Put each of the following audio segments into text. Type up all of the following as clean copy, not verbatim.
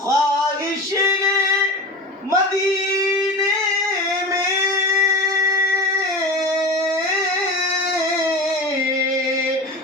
خواہش مدینے میں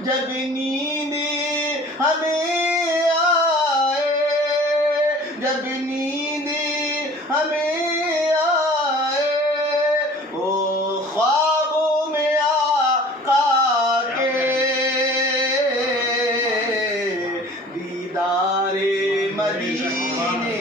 جب نیند ہمیں آئے، جب نیند ہمیں آئے، او خوابوں میں آقا کے دیدار مدینے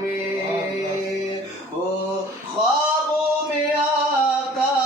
میں، او خوابوں میں آقا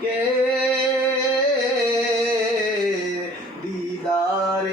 کے دیدار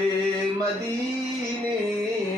مدینے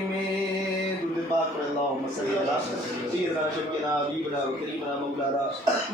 میں۔ درود پاک پر اللہم صلی اللہ سیدنا شفیعنا حبیبنا و کریمنا مولانا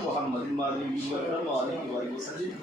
محمد ماضی وسلم علیہ وسلم۔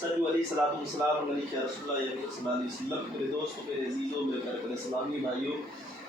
صلی علیہ الصلوۃ والسلام علیہ یا رسول اللہ صلی اللہ علیہ وسلم۔ میرے دوستوں، میرے عزیزوں، میرے پیارے اسلامی بھائیوں،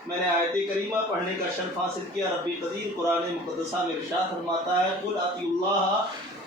میں نے آیت کریمہ پڑھنے کا شرف حاصل کیا۔ رب قدیر قرآن مقدسہ میں ارشاد فرماتا ہے قل اطیعوا اللہ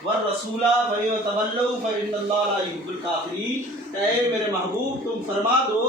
والرسول فإن تولوا فإن اللہ لا يحب الکافرین۔ اے میرے محبوب، تم فرما دو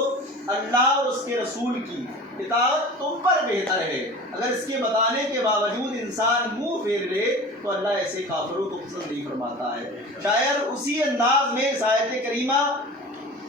اللہ اور اس کے رسول کی اطاعت تم پر بہتر ہے۔ اگر اس کے بتانے کے باوجود انسان منہ پھیر لے تو اللہ ایسے کافروں کو پسند نہیں فرماتا ہے۔ شاعر اسی انداز میں اس آیت کریمہ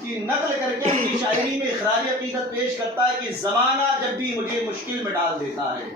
کی نقل کر کے اپنی شاعری میں اخراج عقیدت پیش کرتا ہے کہ زمانہ جب بھی مجھے مشکل میں ڈال دیتا ہے،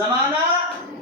زمانہ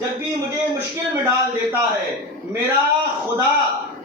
جب بھی مجھے مشکل میں ڈال دیتا ہے، میرا خدا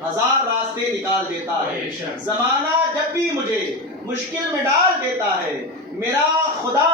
ہزار راستے نکال دیتا ہے۔ زمانہ جب بھی مجھے مشکل میں ڈال دیتا ہے، میرا خدا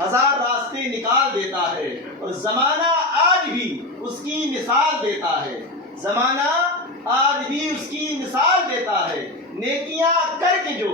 ہزار راستے نکال دیتا ہے، اور زمانہ آج بھی اس کی مثال دیتا ہے، زمانہ آج بھی اس کی مثال دیتا ہے۔ نیکیاں کر کے جو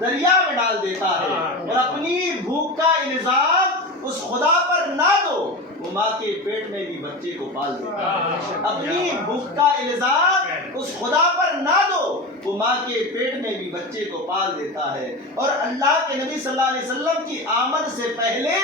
دریا میں ڈال دیتا ہے، اور اپنی بھوک کا الزام اس خدا پر نہ دو، وہ ماں کے پیٹ میں بھی بچے کو پال دیتا ہے۔ اپنی بھوک کا الزام اس خدا پر نہ دو، وہ ماں کے پیٹ میں بھی بچے کو پال دیتا ہے۔ اور اللہ کے نبی صلی اللہ علیہ وسلم کی آمد سے پہلے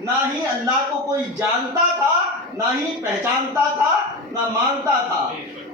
نہ ہی اللہ کو کوئی جانتا تھا، نہ ہی پہچانتا تھا، نہ مانتا تھا،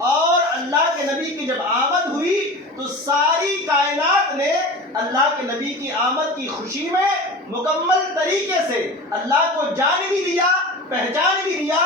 اور اللہ کے نبی کی جب آمد ہوئی تو ساری کائنات نے اللہ کے نبی کی آمد کی خوشی میں مکمل طریقے سے اللہ کو جان بھی لیا، پہچان بھی لیا،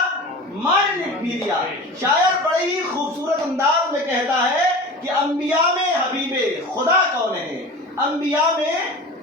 مان بھی لیا۔ شاعر بڑے ہی خوبصورت انداز میں کہتا ہے کہ انبیاء میں حبیب خدا کون ہے، انبیاء میں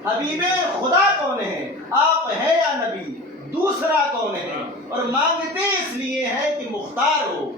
حبیب خدا کون ہے، آپ ہیں یا نبی دوسرا کون ہے، اور مانگتے اس لیے ہیں کہ مختار ہو،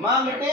مانگتے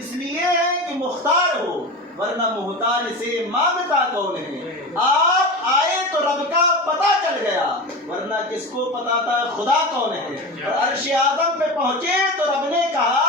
اس لیے ہیں کہ مختار ہو، ورنہ محتاج سے مانگتا کون ہے۔ آپ آئے تو رب کا پتہ چل گیا، ورنہ کس کو پتا تھا خدا کون ہے۔ اور عرش اعظم پہ پہنچے تو رب نے کہا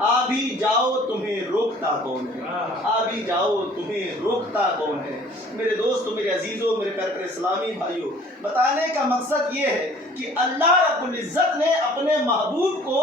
آ بھی جاؤ تمہیں روکتا کون ہے، آ بھی جاؤ تمہیں روکتا کون ہے۔ میرے دوستو، میرے عزیزوں، میرے پیارے اسلامی بھائیوں، بتانے کا مقصد یہ ہے کہ اللہ رب العزت نے اپنے محبوب کو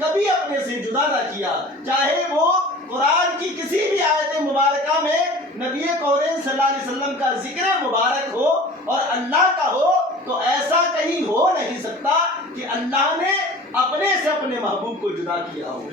کبھی اپنے سے جدا نہ کیا، چاہے وہ قرآن کی کسی بھی آیت مبارکہ میں نبی کریم صلی اللہ علیہ وسلم کا ذکر مبارک ہو اور اللہ کا ہو، تو ایسا کہیں ہو نہیں سکتا کہ اللہ نے اپنے سے اپنے محبوب کو جدا کیا ہو۔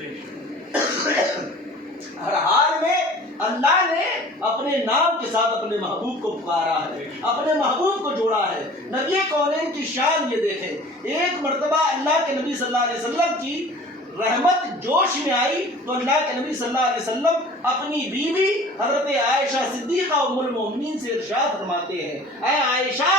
ہر حال میں اللہ نے اپنے نام کے ساتھ اپنے محبوب کو پکارا ہے، اپنے محبوب کو جوڑا ہے۔ نبی کونین کی شان یہ دیکھیں، ایک مرتبہ اللہ کے نبی صلی اللہ علیہ وسلم کی رحمت جوش میں آئی تو اللہ کے نبی صلی اللہ علیہ وسلم اپنی بیوی حضرت عائشہ صدیقہ ام المؤمنین سے ارشاد فرماتے ہیں، اے عائشہ،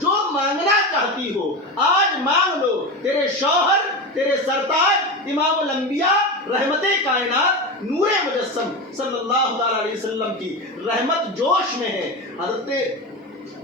جو مانگنا چاہتی ہو آج مانگ لو، تیرے شوہر، تیرے سرتاج امام الانبیاء رحمت کائنات نور مجسم صلی اللہ علیہ وسلم کی رحمت جوش میں ہے۔ حضرت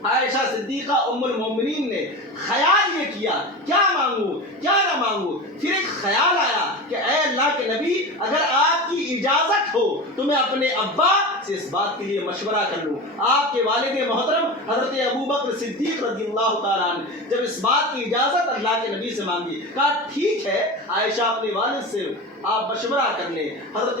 عائشہ صدیقہ ام المومنین نے خیال یہ کیا، کیا مانگوں کیا نہ مانگوں۔ پھر ایک خیال آیا کہ اے اللہ کے نبی، اگر آپ کی اجازت ہو تو میں اپنے ابا سے اس بات کے لیے مشورہ کر لوں۔ آپ کے والد محترم حضرت ابوبکر صدیق رضی اللہ تعالیٰ عنہ جب اس بات کی اجازت اللہ کے نبی سے مانگی، کہا ٹھیک ہے عائشہ، اپنے والد سے آپ مشورہ کر لیں۔ حضرت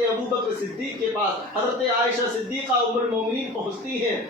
ابوبکر صدیق کے پاس حضرت عائشہ صدیقہ ام المومنین پہنچتی ہیں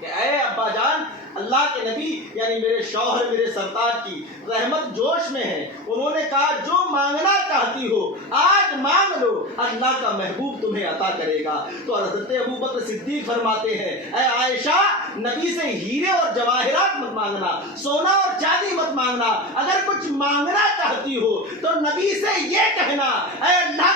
کہ اے ابا جان، اللہ کے نبی یعنی میرے شوہر، میرے سرتاج کی رحمت جوش میں ہے۔ انہوں نے کہا جو مانگنا چاہتی ہو آج مانگ لو، اللہ کا محبوب تمہیں عطا کرے گا۔ تو حضرت ابوبکر صدیق فرماتے ہیں، اے عائشہ، نبی سے ہیرے اور جواہرات مت مانگنا، سونا اور چاندی مت مانگنا، اگر کچھ مانگنا چاہتی ہو تو نبی سے یہ کہنا، اے اللہ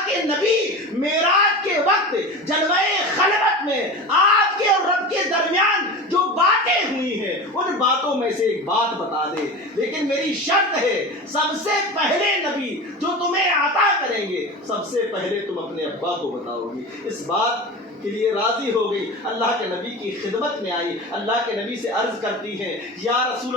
کے نبی، معراج کے وقت جلوہ خلوت میں آپ کے اور رب کے درمیان جو باتیں ہوئی ہیں ان باتوں میں سے ایک بات بتا دے، لیکن میری شرط ہے سب سے پہلے نبی جو تمہیں عطا کریں گے سب سے پہلے تم اپنے ابا کو بتاؤ گی۔ اس بات کے لیے راضی ہو گئی، اللہ کے نبی کی خدمت میں آئی، اللہ کے نبی سے عرض کرتی ہیں، یا رسول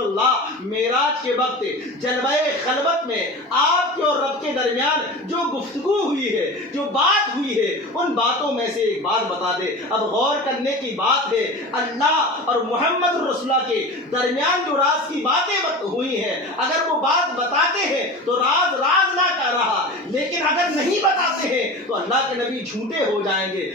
اللہ، معراج کے وقت جلوہ خلوت میں آپ کے اور رب کے درمیان جو گفتگو ہوئی ہے، جو بات ہوئی ہے، ان باتوں میں سے ایک بات بتا دے۔ اب غور کرنے کی بات ہے، اللہ اور محمد رسول اللہ کے درمیان جو راز کی باتیں ہوئی ہیں، اگر وہ بات بتاتے ہیں تو راز راز نہ کر رہا، لیکن اگر نہیں بتاتے ہیں تو اللہ کے نبی جھوٹے ہو جائیں گے۔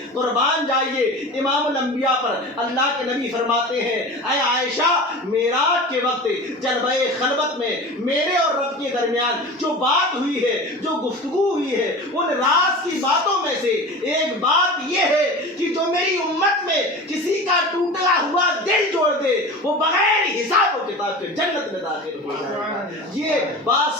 قربان جائیے امام الانبیاء پر، اللہ کے نبی فرماتے ہیں، اے عائشہ، معراج کے وقت جلوہ خلوت میں میرے اور رب کے درمیان جو بات ہوئی ہے، جو گفتگو ہوئی ہے، ان راز کی باتوں میں سے ایک بات یہ ہے کہ جو میری امت میں کسی کا ٹوٹا ہوا دل جوڑ دے وہ بغیر حساب و کتاب کے جنت میں داخل ہو جائے گا۔ یہ بات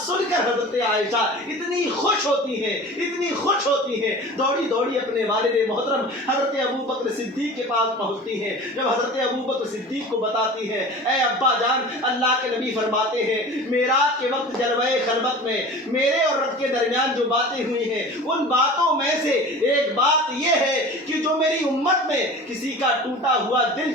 سن کر حضرت عائشہ اتنی خوش ہوتی ہیں، اتنی خوش ہوتی ہیں، دوڑی دوڑی اپنے والد محترم حضرت ابو بکر صدیق کے پاس پہنچتی ہیں۔ جب حضرت ابو بکر صدیق کو بتاتی ہیں، اے ابا جان، اللہ کے نبی فرماتے ہیں معراج کے وقت جلوہ خلوت میں میرے اور رب کے درمیان جو باتیں ہوئی ہیں ان باتوں میں سے ایک بات یہ ہے کہ جو میری امت میں کسی کا ٹوٹا ہوا دل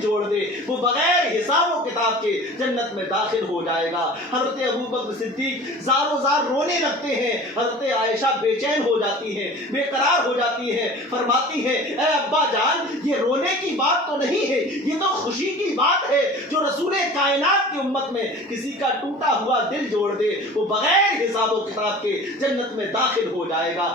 جوڑ دے وہ بغیر حساب و کتاب کے جنت میں داخل ہو جائے گا۔ حضرت ابو بکر صدیق زار و زار رونے لگتے ہیں، حضرت عائشہ بے چین ہو جاتی ہیں، بے قرار ہو جاتی ہیں، فرماتی ہیں، اے ابا جان، یہ رونے کی بات تو نہیں ہے، یہ تو خوشی کی بات ہے، جو رسول کائنات کی امت میں کسی کا ٹوٹا ہوا دل جوڑ دے وہ بغیر حساب و کتاب کے جنت میں داخل ہو جائے گا۔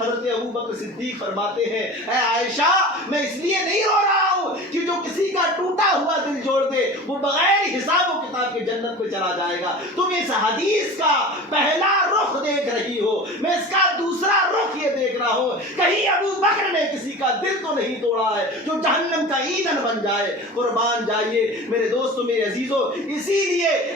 حضرت ابو بکر صدیق فرماتے ہیں، اے عائشہ، میں اس لیے نہیں رو رہا ہوں کہ جو کسی کا ٹوٹا ہوا دل جوڑ دے وہ بغیر حساب و کتاب کے جنت میں چلا جائے گا۔ تم اس حدیث کا پہلا رخ دیکھ رہی ہو، میں اس کا دوسرا رخ یہ دیکھ رہا ہوں، کہیں ابو بکر نے کسی کا دل تو نہیں توڑا ہے جو جہنم کا ایندھن بن جائے۔ قربان جائیے میرے دوستو، میرے عزیزو، اسی لیے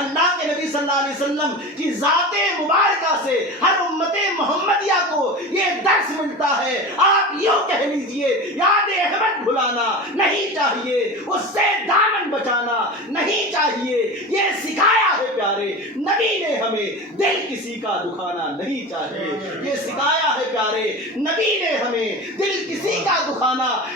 اللہ کے نبی صلی اللہ علیہ وسلم کی ذات مبارکہ سے ہر امت محمدیہ کو یہ درس ملتا ہے۔ آپ یوں کہہ لیجئے، یاد احمد بھلانا نہیں چاہیے، اس سے دامن بچانا نہیں چاہیے، یہ سکھایا ہے پیارے نبی نے ہمیں، دل کسی کا دکھانا نہیں چاہیے، یہ سکھایا ہے پیارے نبی نے ہمیں، دل کسی کا دکھانا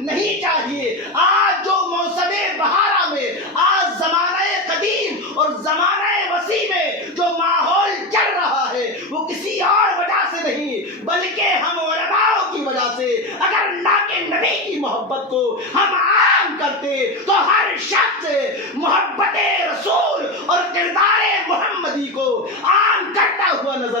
نہیں چاہیے۔ آج جو موسم بہارا میں، آج زمانہ قدیم اور زمانہ وسیع میں جو ماحول چل رہا ہے وہ کسی اور وجہ سے نہیں بلکہ ہم علماء کی وجہ سے، اگر اللہ کے نبی کی محبت کو ہم عام کرتے تو ہر شخص محبت رسول اور کردار محمدی کو عام کرتا ہوا نظر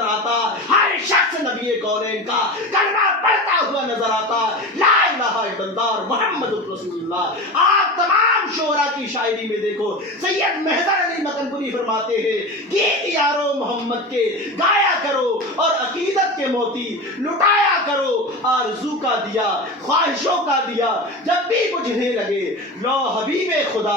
آتا، ہر شخص نبی کونین کا کلمہ پڑھتا ہوا نظر آتا، لا الہ الا اللہ محمد رسول اللہ۔ آپ تمام شعراء کی شاعری میں دیکھو، سید محضر علی مکن پوری فرماتے ہیں، گیت یارو محمد کے گایا کرو اور عقیدت کے موتی لٹایا کرو، آرزو کا دیا خواہشوں کا دیا جب بھی بجھنے لگے لو حبیب خدا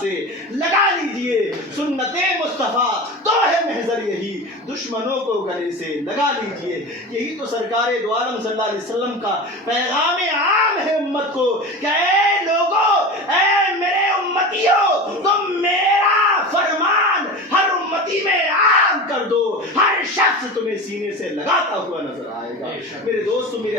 سے لگا لیجئے، سنت مصطفیٰ تو ہے محضر یہی، دشمنوں کو گلے سے لگا لیجئے۔ یہی تو سرکار دو عالم صلی اللہ علیہ وسلم کا پیغام عام ہے امت کو کہ اے لوگو، اے میرے امتیوں، تم میرا فرمان ہر امتی میں عام کر دو، ہر شخص تمہیں سینے سے لگاتا ہوا نظر آئے گا۔ میرے دوستو، میرے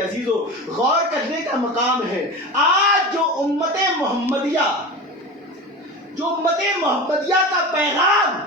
عزیزو، غور کرنے کا مقام ہے، آج جو امت محمدیہ کا پیغام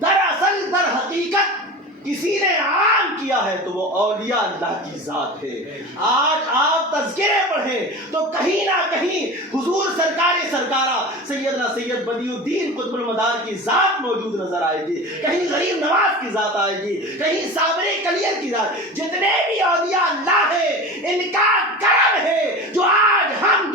دراصل در حقیقت کسی نے عام کیا ہے تو وہ اولیاء اللہ کی ذات ہے۔ آج آپ تذکرے پڑھیں تو کہیں نہ کہیں حضور سرکارہ سیدنا سید بدیع الدین قطب المدار کی ذات موجود نظر آئے گی، کہیں غریب نواز کی ذات آئے گی، کہیں صابر کلیر کی ذات۔ جتنے بھی اولیاء اللہ ہیں ان کا کرم ہے جو آج ہم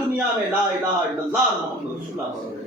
دنیا میں لا الہ الا اللہ محمد رسول اللہ۔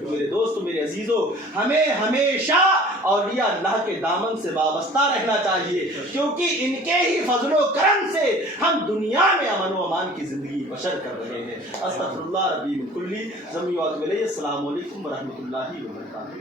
میرے دوستو، میرے عزیزو، ہمیں ہمیشہ اولیاء اللہ کے دامن سے وابستہ رہنا چاہیے، کیونکہ ان کے ہی فضل و کرم سے ہم دنیا میں امن و امان کی زندگی بشر کر رہے ہیں۔ استغفر اللہ ربی من کلی ذنب واتوب الیہ۔ السلام علیکم ورحمۃ اللہ وبرکاتہ۔